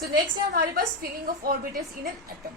सो next है हमारे पास filling of orbitals in an atom.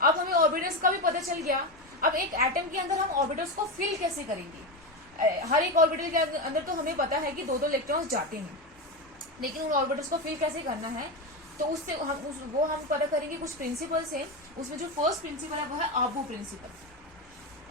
अब हमें ऑर्बिटल्स का भी पता चल गया। अब एक एटम के अंदर हम ऑर्बिटल्स को फिल कैसे करेंगे। हर एक ऑर्बिटल के अंदर तो हमें पता है कि दो दो इलेक्ट्रॉन्स जाते हैं, लेकिन उन ऑर्बिटल्स को फिल कैसे करना है तो उससे हम पता करेंगे कुछ प्रिंसिपल्स हैं। उसमें जो फर्स्ट प्रिंसिपल है वो है आबो प्रिंसिपल।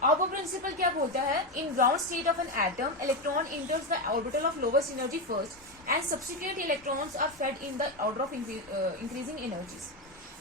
आबो प्रिंसिपल क्या बोलता है, in ground state of an atom electron enters the orbital of lowest energy first and subsequent electrons are fed in the order of increasing energies.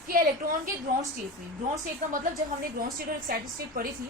कि इलेक्ट्रॉन के ग्राउंड स्टेट में, ग्राउंड स्टेट का मतलब जब हमने ग्राउंड स्टेट और excited state पढ़ी थी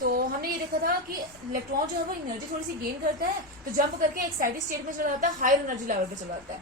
तो हमने ये देखा था कि इलेक्ट्रॉन जो है वो एनर्जी थोड़ी सी गेन करता है तो जंप करके एक्साइटेड स्टेट में चला जाता है, हायर एनर्जी लेवल पे चला जाता है।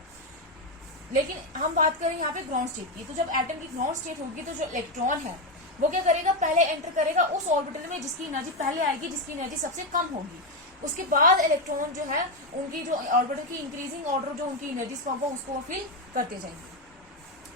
लेकिन हम बात करें यहाँ पे ग्राउंड स्टेट की, तो जब एटम की ग्राउंड स्टेट होगी तो जो इलेक्ट्रॉन है वो क्या करेगा, पहले एंटर करेगा उस ऑर्बिटल में जिसकी एनर्जी पहले आएगी, जिसकी एनर्जी सबसे कम होगी। उसके बाद इलेक्ट्रॉन जो है उनकी जो ऑर्बिटल की इंक्रीजिंग ऑर्डर जो उनकी एनर्जी का होगा उसको वो फिल करते जाएंगे।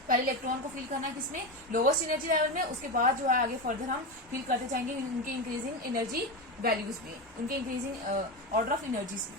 पहले इलेक्ट्रॉन को फिल करना है किसमें, लोवेस्ट एनर्जी लेवल में, उसके बाद जो है आगे फर्दर हम फिल करते जाएंगे उनके इंक्रीजिंग एनर्जी वैल्यूज में, उनके इंक्रीजिंग ऑर्डर ऑफ एनर्जीज में।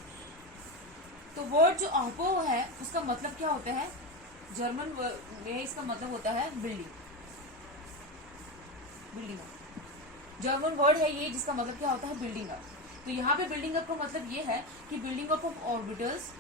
तो वर्ड जो आहो है उसका मतलब क्या होता है, जर्मन में इसका मतलब होता है building, building up. German word है ये जिसका मतलब क्या होता है, बिल्डिंग अप। तो यहाँ पे बिल्डिंग अप का मतलब ये है कि building up of orbitals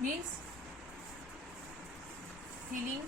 means filling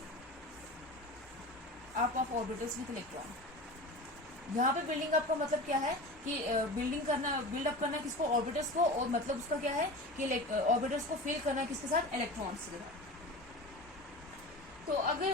up of orbitals with electron. यहाँ पे बिल्डिंग अप का मतलब क्या है कि बिल्डिंग करना, बिल्ड अप करना किसको, ऑर्बिटल्स को, और मतलब उसका क्या है कि ऑर्बिटल्स को फिल करना किसके साथ, इलेक्ट्रॉन्स के साथ। तो अगर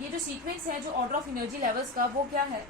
ये जो सीक्वेंस है जो ऑर्डर ऑफ एनर्जी लेवल्स का वो क्या है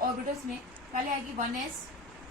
ऑर्बिटल्स में, पहले आएगी 1s,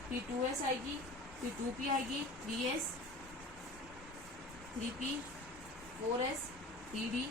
फिर 2s आएगी, फिर 2p आएगी, 3s, 3p, 4s, 3d,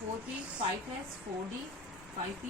4p, 5s, 4d, 5p,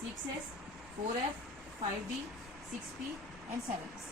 6s, 4f, 5d, 6p and 7s।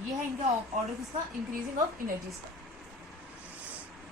ये है इनका ऑर्डर किसका, इंक्रीजिंग ऑफ एनर्जीज का।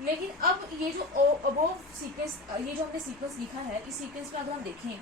लेकिन अब ये जो अबोव सीक्वेंस, ये जो हमने सीक्वेंस लिखा है, इस सीक्वेंस में अगर हम देखें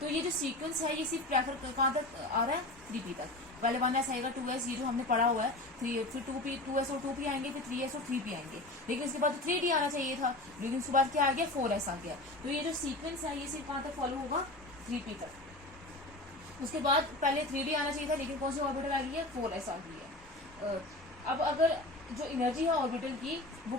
तो ये जो सीक्वेंस है ये सिर्फ प्रेफर कहाँ तक आ रहा है, 3p तक। पहले 1s आएगा, 2s ये जो हमने पढ़ा हुआ है, फिर 2p, 2s और 2p आएंगे, फिर 3s और 3p आएंगे। लेकिन उसके बाद 3d आना चाहिए था, लेकिन उसके बाद क्या आ गया, 4s आ गया। तो ये जो सीक्वेंस है ये सिर्फ कहाँ तक फॉलो होगा, 3p तक। उसके बाद पहले 3d आना चाहिए था, लेकिन कौन सी ऑर्बिटल आ गई है, 4s आ गई है। अब अगर जो एनर्जी है ऑर्बिटल की वो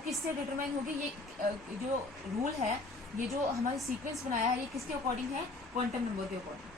किससे डिटरमाइन होगी, ये जो रूल है, ये जो हमारे सीक्वेंस बनाया है, ये किसके अकॉर्डिंग है, क्वांटम नंबर के अकॉर्डिंग।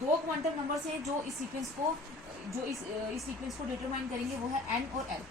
दो क्वांटम नंबर से जो इस सीक्वेंस को डिटरमाइन करेंगे वो है n और l।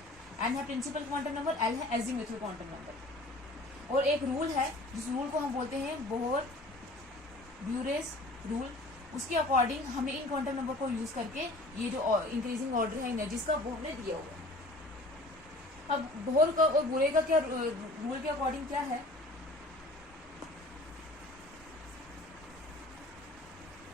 n है प्रिंसिपल क्वांटम नंबर, l है एजीमुथल क्वांटम नंबर। और एक रूल है जिस रूल को हम बोलते हैं बोहर ब्यूरेस रूल, उसके अकॉर्डिंग हमें इन क्वांटम नंबर को यूज करके ये जो इंक्रीजिंग ऑर्डर है एनर्जीज का वो हमने दिया हुआ। अब बोहर का और बुरे का क्या रूल के अकॉर्डिंग क्या है,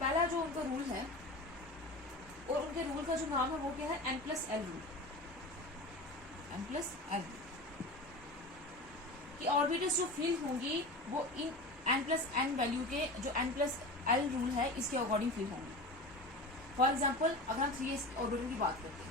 पहला जो उनका रूल है और उनके रूल का जो नाम है वो क्या है, n+l रूल। n+l कि ऑर्बिटल्स जो फिल होंगी वो इन n+n वैल्यू के, जो n+l रूल है इसके अकॉर्डिंग फिल होंगी। फॉर एग्जाम्पल अगर हम 3s ऑर्बिटल की बात करते हैं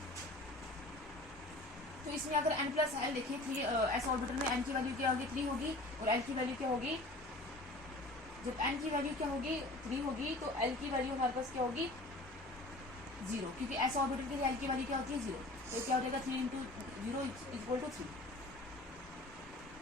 तो इसमें अगर n+l देखें, 3s ऑर्बिटल में n की वैल्यू क्या होगी, 3 होगी, और l की वैल्यू क्या होगी, जब n की वैल्यू क्या होगी, 3 होगी, तो l की वैल्यू हमारे पास क्या होगी, 0, क्योंकि s ऑर्बिटल के लिए l की वैल्यू क्या होती है, 0। तो क्या हो जाएगा, 3 × 0 = 3।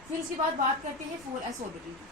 फिर उसके बाद बात करते हैं 4s ऑर्बिटल की।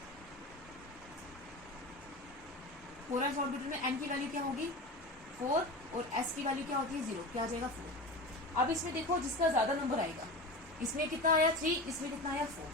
4s ऑर्बिटल में n की वैल्यू क्या होगी, 4, और s की वैल्यू क्या होती है, 0, क्या आ जाएगा, 4। अब इसमें देखो जिसका ज्यादा नंबर आएगा, इसमें कितना आया 3, इसमें कितना आया 4,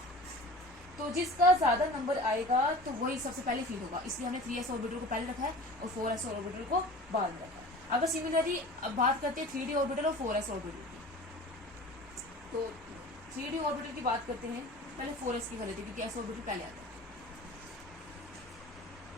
तो जिसका ज्यादा नंबर आएगा तो वही सबसे पहले फिल होगा, इसलिए हमने 3s ऑर्बिटल को पहले रखा है और 4s ऑर्बिटल को बाद में रखा है। अगर सिमिलरली अब बात करते हैं 3d ऑर्बिटल और 4s ऑर्बिटल की, तो 3d ऑर्बिटल की बात करते हैं, पहले 4s की कर लेते हैं क्योंकि s ऑर्बिटल पहले आता है।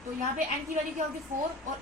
तो यहाँ पे n की वैल्यू क्या होगी, 4, और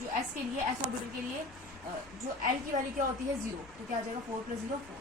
जो s के लिए, s ऑर्बिटल के लिए जो l की वैल्यू क्या होती है, 0, तो क्या आ जाएगा, 4 + 0 4,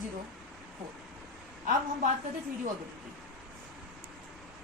0 4। अब हम बात करते हैं 3d ऑर्बिटल की,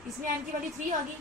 इसमें n की वैल्यू 3 आ गई,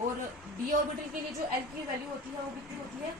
और d ऑर्बिटल के लिए जो l की वैल्यू होती है वो कितनी होती है,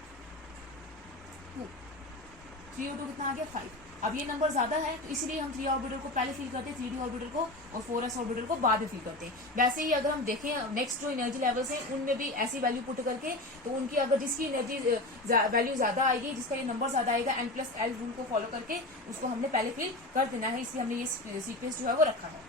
3O2 कितना आ गया 5। अब ये नंबर ज्यादा है तो इसलिए हम 3 ऑर्बिटल को पहले फिल करते हैं, 3D ऑर्बिटल को, और 4s ऑर्बिटल को बाद में फिल करते हैं। वैसे ही अगर हम देखें नेक्स्ट जो एनर्जी लेवल्स हैं उनमें भी ऐसी वैल्यू पुट करके, तो उनकी अगर जिसकी एनर्जी वैल्यू ज्यादा आएगी, जिसका ये नंबर ज्यादा आएगा, n+l रूल को फॉलो करके उसको हमने पहले फिल कर देना है, इसलिए हमने ये सीक्वेंस जो है वो रखा है।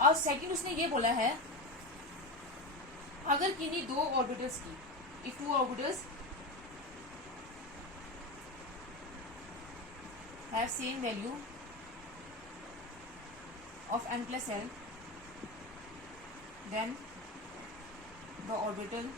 और सेकेंड उसने ये बोला है, अगर किन्हीं दो ऑर्बिटल्स की, if two orbitals have same value of n+l, then the orbital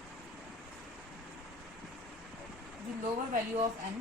with lower value of n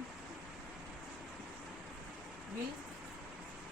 will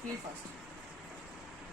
fill first।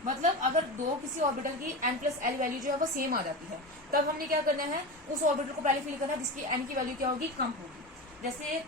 मतलब अगर दो किसी ऑर्बिटल की n+l वैल्यू जो है वो सेम आ जाती है, तब हमने क्या करना है, उस ऑर्बिटल को पहले फिल करना है जिसकी n की वैल्यू क्या होगी, कम होगी। जैसे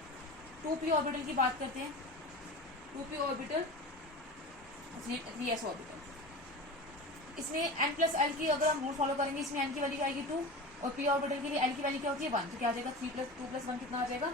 2p ऑर्बिटल की बात करते हैं, 2p ऑर्बिटल, 3s ऑर्बिटल, इसमें n+l की अगर हम रूल फॉलो करेंगे, इसमें n की वैल्यू क्या आएगी 2, और p ऑर्बिटल के लिए l की वैल्यू क्या होती है 1, तो क्या आ जाएगा 3 + 2 + 1 कितना आ जाएगा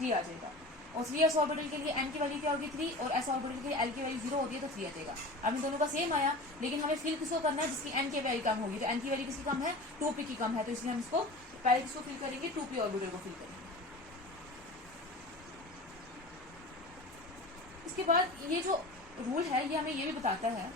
3 आ जाएगा। और 3s ऑर्बिटल के लिए n की वैल्यू क्या होगी 3, और s ऑर्बिटल के लिए l की वैल्यू 0 होती है तो 3 आ जाएगा। अब इन दोनों का सेम आया, लेकिन हमें फिल किसको करना है, जिसकी n की वैल्यू कम होगी, तो n की वैल्यू किसकी कम है, 2p की कम है, तो इसलिए हम इसको पहले किसको फिल करेंगे, 2p ऑर्बिटल को फिल करेंगे। इसके बाद ये जो रूल है ये हमें ये भी बताता है,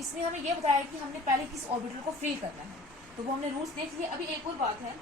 इसने हमें ये बताया कि हमने पहले किस ऑर्बिटल को फिल करना है, तो वो हमने रूल्स देख लिए। अभी एक और बात है,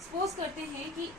सपोज करते हैं कि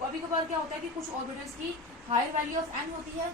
कभी कभार क्या होता है कि कुछ ऑर्बिटल्स की हायर वैल्यू ऑफ n होती है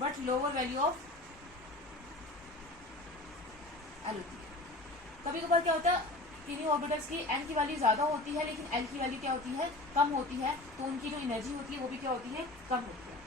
but lower value of l होती है। कभी कभार क्या होता है, किन्हीं ऑर्बिटल्स की n की वैल्यू ज्यादा होती है लेकिन l की वैल्यू क्या होती है, कम होती है, तो उनकी जो एनर्जी होती है वो भी क्या होती है, कम होती है,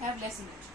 हैव लेस एनर्जी।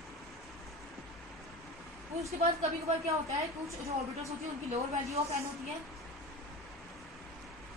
फिर उसके बाद कभी कभार क्या होता है, कुछ जो ऑर्बिटल्स होती है उनकी लोअर वैल्यू ऑफ n होती है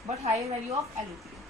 but higher value of l होती है,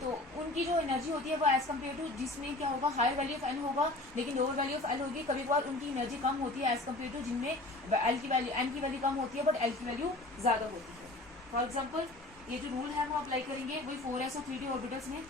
तो उनकी जो एनर्जी होती है वो एज कम्पेयर टू, जिसमें क्या होगा हायर वैल्यू ऑफ n होगा लेकिन लोअर वैल्यू ऑफ l होगी, कभी कभार उनकी एनर्जी कम होती है एज कम्पेयर टू जिनमें l की वैल्यू, n की वैल्यू कम होती है बट l की वैल्यू ज्यादा होती है। फॉर एग्जाम्पल ये जो रूल है वो अप्लाई करेंगे वही 4s और 3d ऑर्बिटल्स में,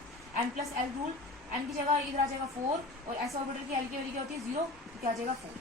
n+l रूल, n की जगह इधर आ जाएगा 4, और s ऑर्बिटल की l की वैल्यू क्या होती है 0, तो क्या आ जाएगा 4।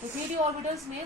तो 3d ऑर्बिटल्स में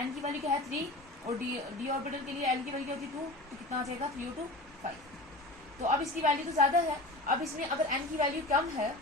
n की वैल्यू क्या है 3, और d ऑर्बिटल के लिए l की वैल्यू क्या होती है 2, तो कितना आ जाएगा 3O2 5। तो अब इसकी वैल्यू तो ज्यादा है, अब इसमें अगर n की वैल्यू कम है,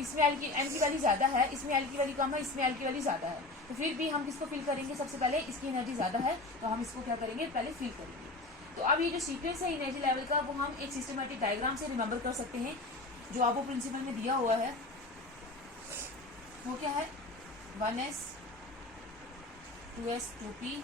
इसमें n की वैल्यू ज्यादा है, इसमें l की वैल्यू कम है, इसमें l की वैल्यू ज्यादा है, तो फिर भी हम किसको फिल करेंगे, सबसे पहले इसकी एनर्जी ज्यादा है तो हम इसको क्या करेंगे, पहले फिल करेंगे। तो अब ये जो सीक्वेंस है एनर्जी लेवल का वो हम एक सिस्टमेटिक डायग्राम से रिमेंबर कर सकते हैं, जो आपको प्रिंसिपल में दिया हुआ है। वो क्या है, 1s 2s 2p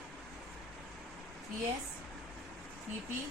3s 3p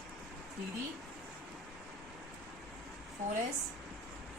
3d 4s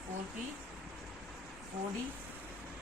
4p 4d,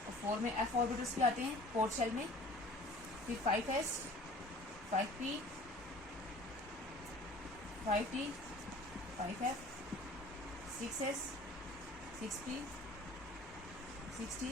और 4 में f ऑर्बिटल्स भी आते हैं फोर्थ शेल में, फिर 5s 5p 5t 5f 6s 6p 6t,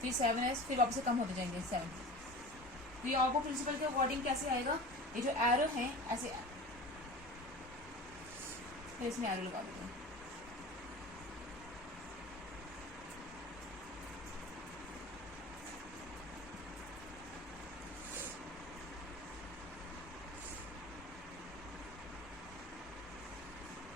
फिर 7s, फिर वापस से कम होते जाएंगे 7। तो ये ऑर्बो प्रिंसिपल के अकॉर्डिंग कैसे आएगा, ये जो एरो है ऐसे, फिर इसमें एरो लगा देते हैं।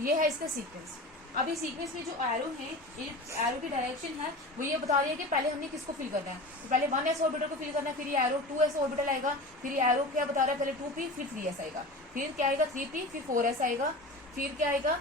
ये है इसका सीक्वेंस। अब ये सीक्वेंस में जो एरो है, ये एरो की डायरेक्शन है वो ये बता रही है कि पहले हमने किसको फिल करना है, तो पहले 1s ऑर्बिटल को फिल करना है, फिर ये एरो 2s ऑर्बिटल आएगा, फिर ये एरो क्या बता रहा है, पहले 2p फिर 3s आएगा, फिर क्या आएगा 3p फिर 4s आएगा, फिर क्या आएगा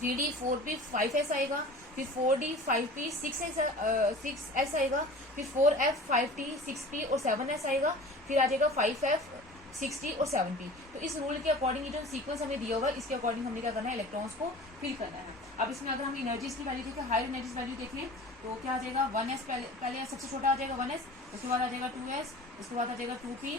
3d 4p 5s आएगा, फिर 4d 5p 6s आएगा, फिर 4f 5t 6p और 7s आएगा, फिर आ जाएगा 5f 6t और 7p। तो इस रूल के अकॉर्डिंग ये जो सीक्वेंस हमें दिया होगा इसके अकॉर्डिंग हमने क्या करना है, इलेक्ट्रॉन्स को फिल करना है। अब इसमें अगर हम एनर्जीज की वैल्यू देखें, हायर एनर्जीज वैल्यू देखें तो क्या आ जाएगा 1s, पहले सबसे छोटा आ जाएगा 1s, उसके बाद आ जाएगा 2s, उसके बाद आ जाएगा 2p,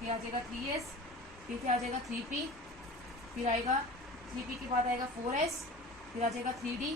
फिर आ जाएगा 3s, फिर क्या आ जाएगा 3p, फिर आएगा 3p के बाद आएगा 4s, फिर आ जाएगा 3D,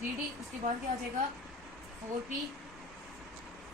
3D, उसके बाद क्या आ जाएगा 4P,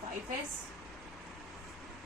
5S,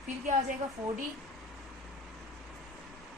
फिर क्या आ जाएगा 4D।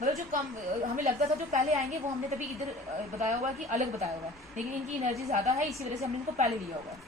मतलब जो कम हमें लगता था जो पहले आएंगे वो हमने तभी इधर बताया हुआ है कि अलग बताया हुआ है, लेकिन इनकी एनर्जी ज्यादा है, इसी वजह से हमने इनको पहले लिया हुआ है।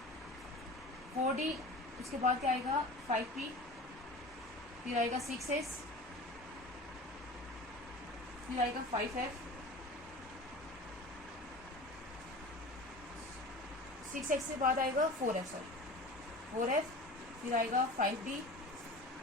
4D, उसके बाद क्या आएगा 5P, फिर आएगा 6S, फिर आएगा 5F, 6X के बाद आएगा 4F, सॉरी 4F, फिर आएगा 5D,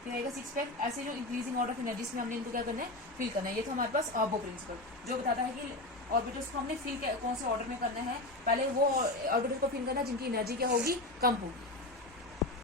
फिर आएगा 6F। ऐसे जो इंक्रीजिंग ऑर्डर ऑफ एनर्जीज में हमने इनको क्या करना है, फिल करना है। ये था हमारे पास आर्बो प्रिंसिपल, जो बताता है कि ऑर्बिटल्स को हमने फिल कौन से ऑर्डर में करना है। पहले वो ऑर्बिटल को फिल करना है जिनकी एनर्जी क्या होगी, कम होगी।